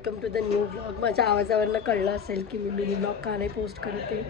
Welcome to the new blog. माझ्या आवाजावरनं कळलं असेल की मी मिनी ब्लॉग का नाही पोस्ट करते.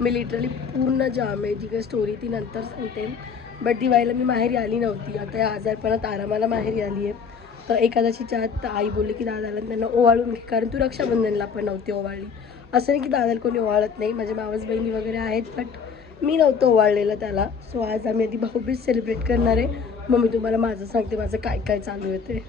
मी लिटरली पूर्ण जाम आहे. जी काही स्टोरी ती नंतर सांगते. बट दिवाळीला मी माहेरी आली नव्हती. आता या आजारपणात आरामाला माहेरी आली आहे. तर एकादशीच्या आत आई बोलली की दादाला त्यांना ओवाळून घे, कारण तू रक्षाबंधनला पण नव्हती ओवाळली. असं नाही की दादाला कोणी ओवाळत नाही, माझ्या मावस बहिणी वगैरे आहेत, बट मी नव्हतं ओवाळलेलं त्याला. सो आज आम्ही आधी भाऊबीज सेलिब्रेट करणार आहे. मग मी तुम्हाला माझं सांगते माझं काय काय चालू आहे ते.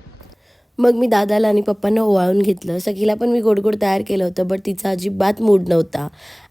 मग मी दादाला आणि पप्पांना ओवाळून घेतलं. सखीला पण मी गोड गोड तयार केलं होतं, बट तिचा अजिबात मूड नव्हता.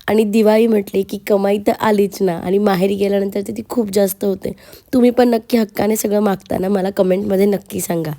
आणि दिवाळी म्हटले की कमाई तर आलीच ना, आणि माहेरी गेल्यानंतर तर ती खूप जास्त होते. तुम्ही पण नक्की हक्काने सगळं मागताना मला कमेंटमध्ये नक्की सांगा,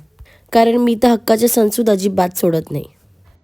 कारण मी तर हक्काचे सणसूद अजिबात सोडत नाही.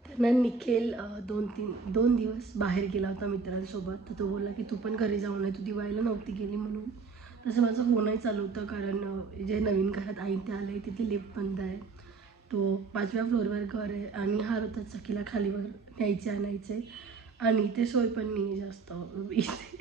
त्यांना निखिल 2 दिवस बाहेर गेला होता मित्रांसोबत. तर तो बोलला की तू पण घरी जाऊ नये, तू दिवाळीला नव्हती गेली म्हणून. तसं माझं फोनही चालू होतं, कारण जे नवीन घरात आई ते आले तिथे लिफ्ट बंद आहे. तो 5व्या फ्लोअरवर घर आहे आणि हरवतात सखीला खालीवर न्यायचे आणायचे. आणि इथे सोय पण नाही आहे जास्त. इथे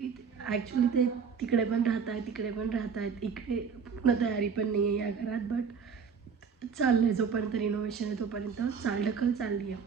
इथे ॲक्च्युली ते तिकडे पण राहत आहेत, तिकडे पण राहत आहेत. इकडे पूर्ण तयारी पण नाही आहे या घरात, बट चाललं आहे. जोपर्यंत रिनोव्हेशन आहे तोपर्यंत चालढकल चालली आहे.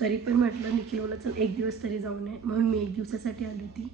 तरी पण म्हटलं निखिल बोला चल एक दिवस तरी जाऊ नये, म्हणून मी 1 दिवसासाठी आली होती.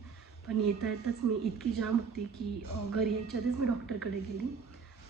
पण येता येताच मी इतकी जाम होती की घरी यायच्या आधीच मी डॉक्टरकडे गेली.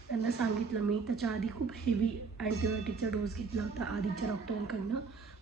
त्यांना सांगितलं मी त्याच्या आधी खूप हेवी अँटीबायोटिकचा डोस घेतला होता आधीच्या डॉक्टरांकडनं,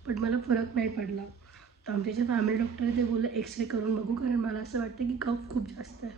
पण मला फरक नाही पडला. तर आमचे जे फॅमिली डॉक्टर आहे ते बोलले एक्सरे करून बघू, कारण मला असं वाटतं की कफ खूप जास्त आहे.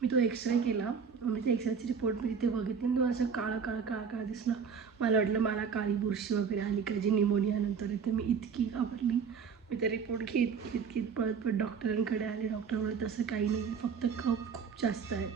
मी तो एक्सरे केला. मी ते एक्सरेची रिपोर्ट मी तिथे बघितली आणि तो असं काळा दिसला. मला वाटलं मला काळी बुरशी वगैरे आली का, जी निमोनियानंतर येते. मी इतकी घाबरली. मी ते रिपोर्ट घेत पळत डॉक्टरांकडे आले. डॉक्टर बोलले तसं काही नाही, फक्त कफ खूप जास्त आहे,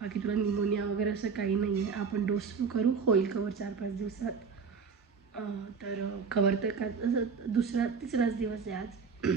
बाकी तुला निमोनिया वगैरे असं काही नाही आहे. आपण डोस सुरू करू, होईल कवर 4-5 दिवसात. तर कवर तर का तिसराच दिवस आहे आज.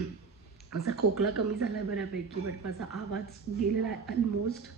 माझा खोकला कमी झाला आहे बऱ्यापैकी, बट माझा आवाज गेलेला आहे ऑलमोस्ट.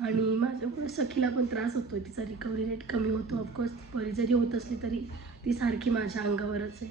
आणि माझ्यामुळे सखीला पण त्रास होतो आहे. तिचा रिकव्हरी रेट कमी होतो. ऑफकोर्स बरी जरी होत असली तरी ती सारखी माझ्या अंगावरच आहे.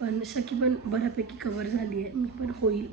पण सखी पण बऱ्यापैकी कवर झाली आहे. मी पण होईल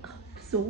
सो.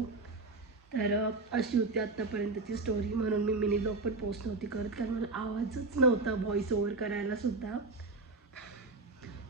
तर अशी होती आत्तापर्यंतची स्टोरी. म्हणून मी मिनी ब्लॉग पण पोस्ट नव्हती करत, कारण मला आवाजच नव्हता व्हॉईस ओव्हर करायलासुद्धा.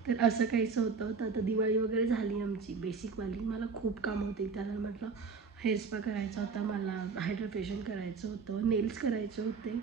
तर असं काहीचं होतं. तर आता दिवाळी वगैरे झाली आमची बेसिकवाली. मला खूप कामं होती. त्याला म्हटलं हेअर स्पा करायचा होता, मला हायड्रा करायचं होतं, नेल्स करायचे होते.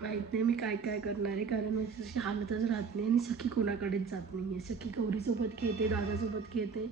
माहीत नाही मी काय काय करणार आहे, कारण माझी तशी हालतच राहत नाही आणि सखी कोणाकडेच जात नाही आहे. सखी गौरीसोबत खेळते, दादासोबत खेळते.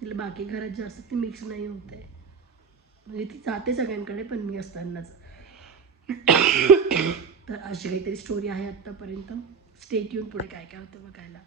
तिला बाकी घरात जास्त ती मिक्स नाही होते. म्हणजे ती जाते सगळ्यांकडे, पण मी असतानाच. तर अशी काहीतरी स्टोरी आहे आत्तापर्यंत. स्टे ट्यून, पुढे काय काय होतं बघायला.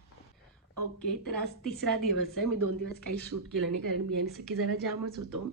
ओके, तर आज तिसरा दिवस आहे. मी 2 दिवस काही शूट केलं नाही, कारण मी आणि सखी जरा जामच होतो.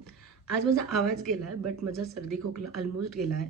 आज माझा आवाज गेला आहे, बट माझा सर्दी खोकला ऑलमोस्ट गेला आहे.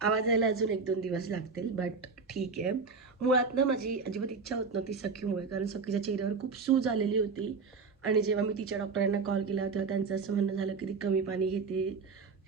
आवाज यायला अजून 1-2 दिवस लागतील, बट ठीक आहे. मुळात ना माझी अजिबात इच्छा होत नव्हती सखीमुळे, कारण सखीच्या चेहऱ्यावर खूप सूज आलेली होती. आणि जेव्हा मी तिच्या डॉक्टरांना कॉल केला तेव्हा त्यांचं असं म्हणणं झालं की ती कमी पाणी घेते,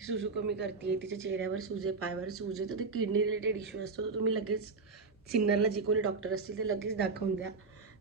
सुजू कमी करते, तिच्या चेहऱ्यावर सूज आहे, पायावर सूज आहे. तर ते किडनी रिलेटेड इश्यू असतो, तर तुम्ही लगेच सिन्नरला जे कोणी डॉक्टर असतील ते लगेच दाखवून द्या.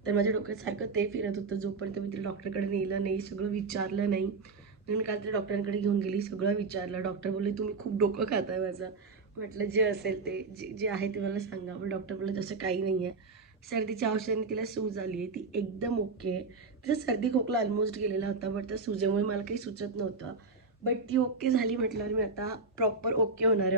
तर माझ्या डोक्यात सारखं ते फिरत होतं, जोपर्यंत मी तिला डॉक्टरकडे नेलं नाही, सगळं विचारलं नाही. म्हणजे मी काल तरी डॉक्टरांकडे घेऊन गेली, सगळं विचारलं. डॉक्टर बोलले तुम्ही खूप डोकं खाताय माझं. म्हटलं जे असेल ते जे आहे ते मला सांगा. पण डॉक्टर बोलले तसं काही नाही आहे. सर्दीच्या औषधाने तिला सूज आली आहे, ती एकदम ओके आहे. तिचा सर्दी खोकला ऑलमोस्ट गेलेला होता, बट त्या सुजेमुळे मला काही सुचत नव्हतं. बट ती ओके झाली म्हटल्यावर मी आता प्रॉपर ओके होणार आहे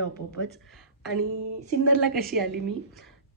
आपोआपच. आणि सिन्नरला कशी आली मी,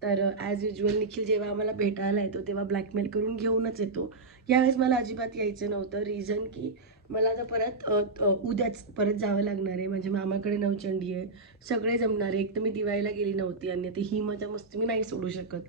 तर ॲज युज्युअल निखिल जेव्हा आम्हाला भेटायला येतो तेव्हा ब्लॅकमेल करून घेऊनच येतो. यावेळेस मला अजिबात यायचं नव्हतं. रिझन की मला आता उद्याच परत जावं लागणार आहे. माझ्या मामाकडे नवचंडी आहे, सगळे जमणार आहे. एक तर मी दिवाळीला गेली नव्हती आणि आता ही मजा मस्ती मी नाही सोडू शकत.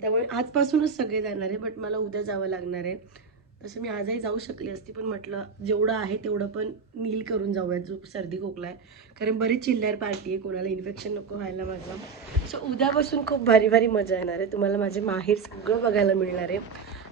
त्यामुळे आजपासूनच सगळे जाणार आहे, बट मला उद्या जावं लागणार आहे. तसं मी आजही जाऊ शकली असती, पण म्हटलं जेवढं आहे तेवढं पण नील करून जाऊयात, जो सर्दी खोकला आहे. कारण बरीच चिल्लर पार्टी आहे, कोणाला इन्फेक्शन नको व्हायला माझं. सो उद्यापासून खूप भारी भारी मजा येणार आहे. तुम्हाला माझे माहेर सगळं बघायला मिळणार आहे.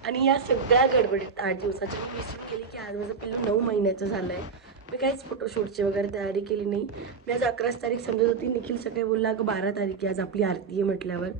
आणि या सगळ्या गडबडीत 8 दिवसाची मी विसरून केली की आज माझं पिल्लू 9 महिन्याचं झालं आहे. मी काहीच फोटोशूटची वगैरे तयारी केली नाही. मी आज 11 तारीख समजत होती. निखिल सकाळी बोलला अगं 12 तारीख आहे, आज आपली आरती आहे म्हटल्यावर.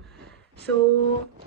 सो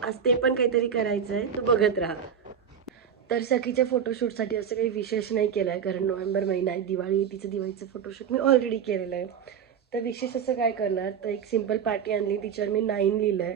आज ते पण काहीतरी करायचं आहे, तू बघत राहा. तर सखीच्या फोटोशूटसाठी असं काही विशेष नाही केलं आहे, कारण नोव्हेंबर महिना आहे, दिवाळी आहे. तिचं दिवाळीचं फोटोशूट मी ऑलरेडी केलेलं आहे. तर विशेष असं काय करणार, तर एक सिम्पल पाटी आणली, तिच्यावर मी 9 लिहिलं आहे.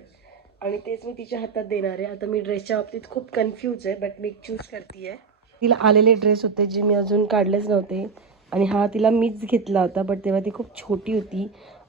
आणि तेच मी तिच्या हातात देणार आहे. आता मी ड्रेसच्या बाबतीत खूप कन्फ्यूज आहे, बट मी चूज करते आहे. तिला आलेले ड्रेस होते जे मी अजून काढलेच नव्हते आणि हा तिला मीच घेतला होता, बट तेव्हा ती खूप छोटी होती.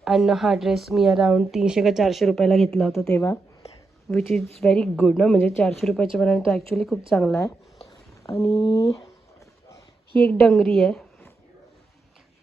आणि हा ड्रेस मी अराउंड 300 का 400 रुपयाला घेतला होता तेव्हा, विच इज व्हेरी गुड ना, म्हणजे 400 रुपयाच्या मनाने तो ॲक्च्युली खूप चांगला आहे. आणि ही एक डंगरी आहे,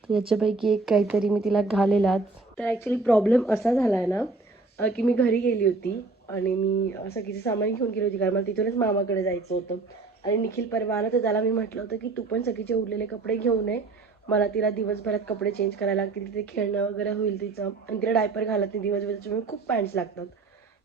तर याच्यापैकी एक काहीतरी मी तिला घालेला. तर ॲक्च्युली प्रॉब्लेम असा झाला आहे ना की मी घरी गेली होती आणि मी सगळीचं सामान घेऊन गेली होती, कारण मला तिथूनच मामाकडे जायचं होतं. आणि निखिल परवा आला, तर त्याला मी म्हटलं होतं की तू पण सगळीचे उरलेले कपडे घेऊन ये, मला तिला दिवसभरात कपडे चेंज करायला लागतील, तिथे खेळणं वगैरे होईल तिचं, आणि तिला डायपर घालत नाही दिवसभर, त्याच्यामुळे खूप पॅन्ट्स लागतात.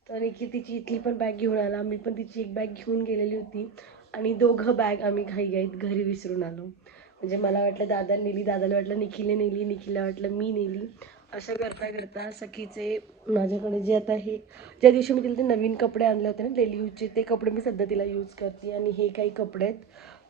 तर निखिल तिची इथली पण बॅग घेऊन आला, मी पण तिची एक बॅग घेऊन गेलेली होती आणि दोघं बॅग आम्ही घाईघाईत घरी विसरून आलो. म्हणजे मला वाटलं दादा नेली, दादाला वाटलं निखिलने नेली, निखिलला वाटलं मी नेली. असं करता करता सखीचे माझ्याकडे जे आता हे ज्या दिवशी मी तिला ते नवीन कपडे आणले होते ना डेली यूजचे, ते कपडे मी सध्या तिला यूज करते. आणि हे काही कपडे आहेत,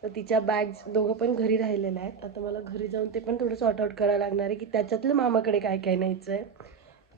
तर तिच्या बॅग्स दोघं पण घरी राहिलेल्या आहेत. आता मला घरी जाऊन ते पण थोडं सॉर्ट आउट करायला लागणार आहे की त्याच्यातलं मामाकडे काय काय न्यायचं आहे.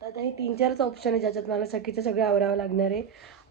तर आता हे 3-4च ऑप्शन आहे ज्याच्यात मला सखीचं सगळं आवरावं लागणार आहे.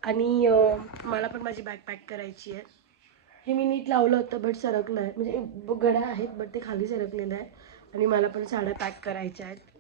आणि मला पण माझी बॅग पॅक करायची आहे. हे मी नीट लावलं होतं बट सरकलं आहे, म्हणजे गड्या आहेत बट ते खाली सरकलेलं आहे. आणि मला पण साड्या पॅक करायच्या आहेत.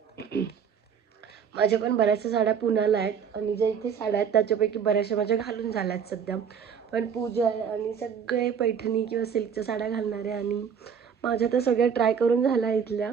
माझ्या पण बऱ्याचशा साड्या पुण्याला आहेत आणि ज्या इथे साड्या आहेत त्याच्यापैकी बऱ्याचशा माझ्या घालून झाल्या आहेत सध्या. पण पूजा आहे आणि सगळे पैठणी किंवा सिल्कच्या साड्या घालणार आहे. आणि माझ्या तर सगळ्या ट्राय करून झाल्या इथल्या,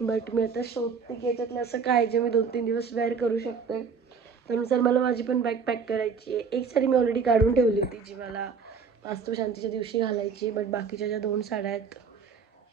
बट मी आता शोधते की याच्यातलं असं काय जे मी 2-3 दिवस वेअर करू शकते. त्यानुसार मला माझी पण बॅग पॅक करायची आहे. एक साडी मी ऑलरेडी काढून ठेवली होती जी मला वास्तुशांतीच्या दिवशी घालायची, बट बाकीच्या ज्या 2 साड्या आहेत,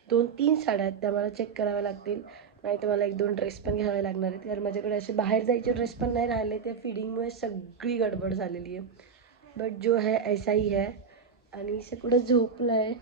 2-3 साड्या आहेत, त्या मला चेक कराव्या लागतील. नाही तर मला 1-2 ड्रेस पण घ्यावे लागणार आहेत, कारण माझ्याकडे असे बाहेर जायचे ड्रेस पण नाही राहिले. त्या फिडिंगमुळे सगळी गडबड झालेली आहे. बट जो है ऐसा ही है. आणि सगळं झोपलं आहे.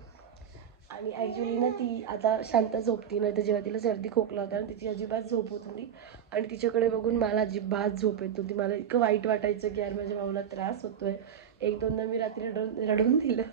आणि ॲक्च्युली ना ती आता शांत झोपती, नाही तर जेव्हा तिला सर्दी खोकला होता ना तिची अजिबात झोप होत नाही. आणि तिच्याकडे बघून मला अजिबात झोप येत नव्हती. मला इतकं वाईट वाटायचं की यार माझ्या भाऊला त्रास होतोय. 1-2दा मी रात्री रडून दिलं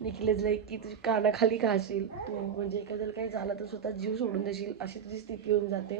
निखिलच की तुझी कानाखाली घासील तू, म्हणजे एखाद्याला काही झालं तर स्वतः जीव सोडून देशील, अशी तुझी स्थिती होऊन जाते.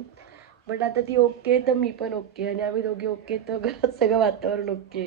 बट आता ती ओके तर मी पण ओके, आणि आम्ही दोघे ओके तर घरात सगळं वातावरण ओके.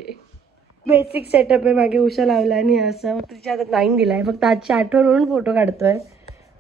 बेसिक सेटअप आहे, मागे उशा लावला आणि असं फक्त तिच्या हातात लाईन दिलाय, फक्त आजची आठवण म्हणून फोटो काढतोय,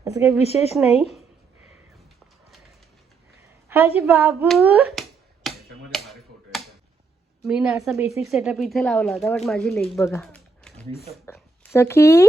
असं काही विशेष नाही. हाजी बाबू, मी ना असा बेसिक सेटअप इथे लावला होता, बट माझी लेक बघा. सखी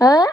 हा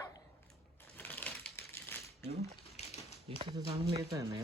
चांगलं येत आहे ना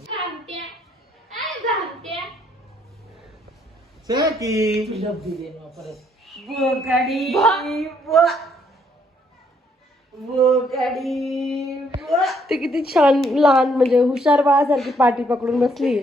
ते किती छान लहान म्हणजे हुशार बाळासारखी पाठी पकडून बसली.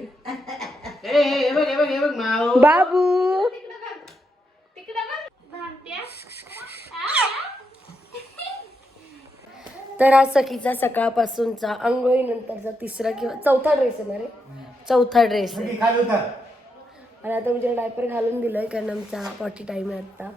बाबू तर हा सखीचा सकाळपासूनचा आंघोळीनंतरचा 3रा किंवा 4था ड्रेस आहे ना रे, 4था ड्रेस आहे. आणि आता मी तिला डायपर घालून दिलोय कारण आमचा पॉटी टाइम आहे आता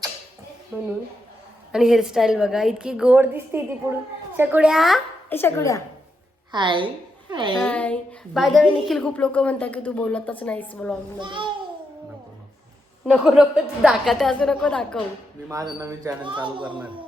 म्हणून. आणि हेअरस्टाईल बघा इतकी गोड दिसते ती पुढून. शकुड्या ए शकुड्या हाय हाय. बाय द वे निखिल खूप लोक म्हणतात की तू बोलतच नाहीस ब्लॉग मध्ये. नको नको दाखवते असं नको दाखवू. मी माझं नवीन चॅनल चालू करणार.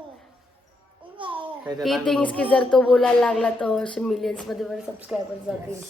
ही थिंग्स की जर तो बोलायला लागला तर असे मिलियन्स मध्ये वर सबस्क्रायबर जातील.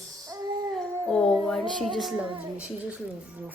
ओ आणि शी जस्ट लव्ज मी, शी जस्ट लव्ज मी.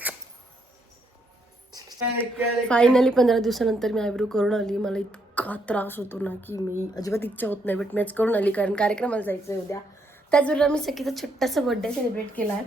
फायनली 15 दिवसानंतर मी आयब्रो करून आली. मला इतका त्रास होतो ना की मी अजिबात इच्छा होत नाही, बट मी आज करून आली कारण कार्यक्रमाला जायचं आहे उद्या. त्याचबरोबर मी सखीचा छोटासा बर्थडे सेलिब्रेट केला आहे.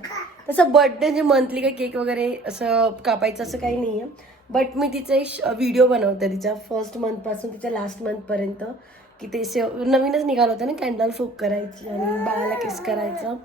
तसं बर्थडे म्हणजे मंथली काही केक वगैरे असं कापायचं असं काही नाही आहे, बट मी तिचा एक व्हिडिओ बनवते तिच्या फर्स्ट मंथपासून तिच्या लास्ट मंथपर्यंत, की ते नवीनच निघालं होतं ना कॅन्डल फूक करायची आणि बाळाला किस करायचं.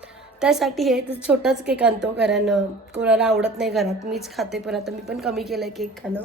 त्यासाठी हे तर छोटाच केक आणतो, कारण कोणाला आवडत नाही घरात, मीच खाते. पण आता मी पण कमी केलं आहे केक खाणं.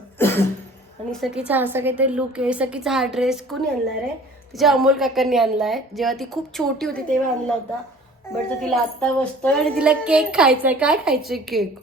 आणि सखीचा असा काहीतरी लुक आहे. सखीचा हा ड्रेस कोणी आणला रे? तिच्या अमोल काकांनी आणला आहे. जेव्हा ती खूप छोटी होती तेव्हा आणला होता, बट तो तिला आत्ता बसतोय आणि तिला केक खायचा आहे. काय खायचं केक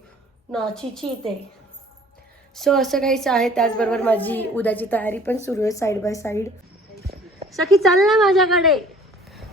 ना, चिची ते. सो असं काहीच आहे. त्याचबरोबर माझी उद्याची तयारी पण सुरू आहे साईड बाय साईड. सखी चाल ना माझ्याकडे.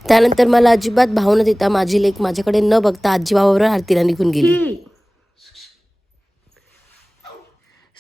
त्यानंतर मला अजिबात भाव न देता माझी लेक माझ्याकडे न बघता आजी बाबाबरोबर आरतीला निघून गेली.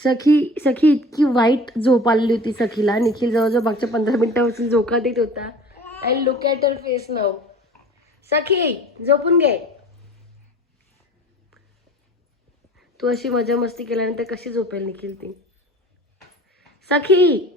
सखी इतकी वाईट झोप आलेली होती सखीला. निखिल जवळजवळ मागच्या 15 मिनिटापासून झोका देत होता. And look at her face नाव. सखी झोपून घे. तू अशी मजा मस्ती केल्यानंतर कशी झोपेल निखिल ती. सखी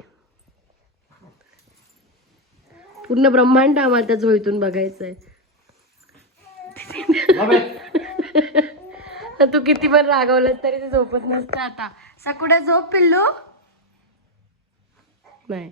पूर्ण ब्रह्मांड आम्हाला झोईतून बघायचंय. तू किती पण रागवलंस तरी ते झोपत नसतं आता. सकुडा झोप पिल्लू. नाही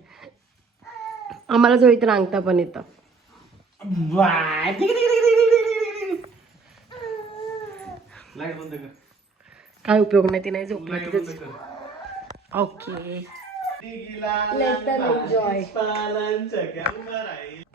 आम्हाला झोईत रांगता पण येतं. लाईट बंद कर. काय उपयोग नाही. ती नाही झोपला तिथेच. Okay let them enjoy.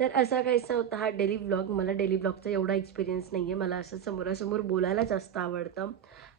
तर असा काहीसा होता हा डेली व्लॉग. मला डेली व्लॉगचा एवढा एक्सपिरियन्स नाही आहे. मला असं समोरासमोर बोलायला जास्त आवडतं.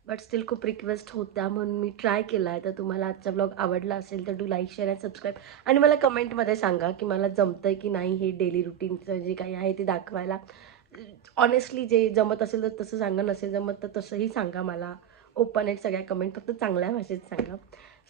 बट स्टील खूप रिक्वेस्ट होत्या म्हणून मी ट्राय केला आहे. तर तुम्हाला आजचा व्लॉग आवडला असेल तर do like share and subscribe. आणि मला कमेंटमध्ये सांगा की मला जमतंय की नाही हे डेली रुटीनचं जे काही आहे ते दाखवायला. ऑनेस्टली जे जमत असेल तर तसं सांगा, नसेल जमत तर तसंही सांगा. मला ओपन आहेत सगळ्या कमेंट. फक्त चांगल्या भाषेत सांगा.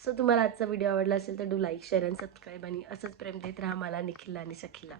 सो तुम्हाला आजचा व्हिडिओ आवडला असेल तर do like share and subscribe. आणि असंच प्रेम देत राहा मला, निखिलला आणि सखीला.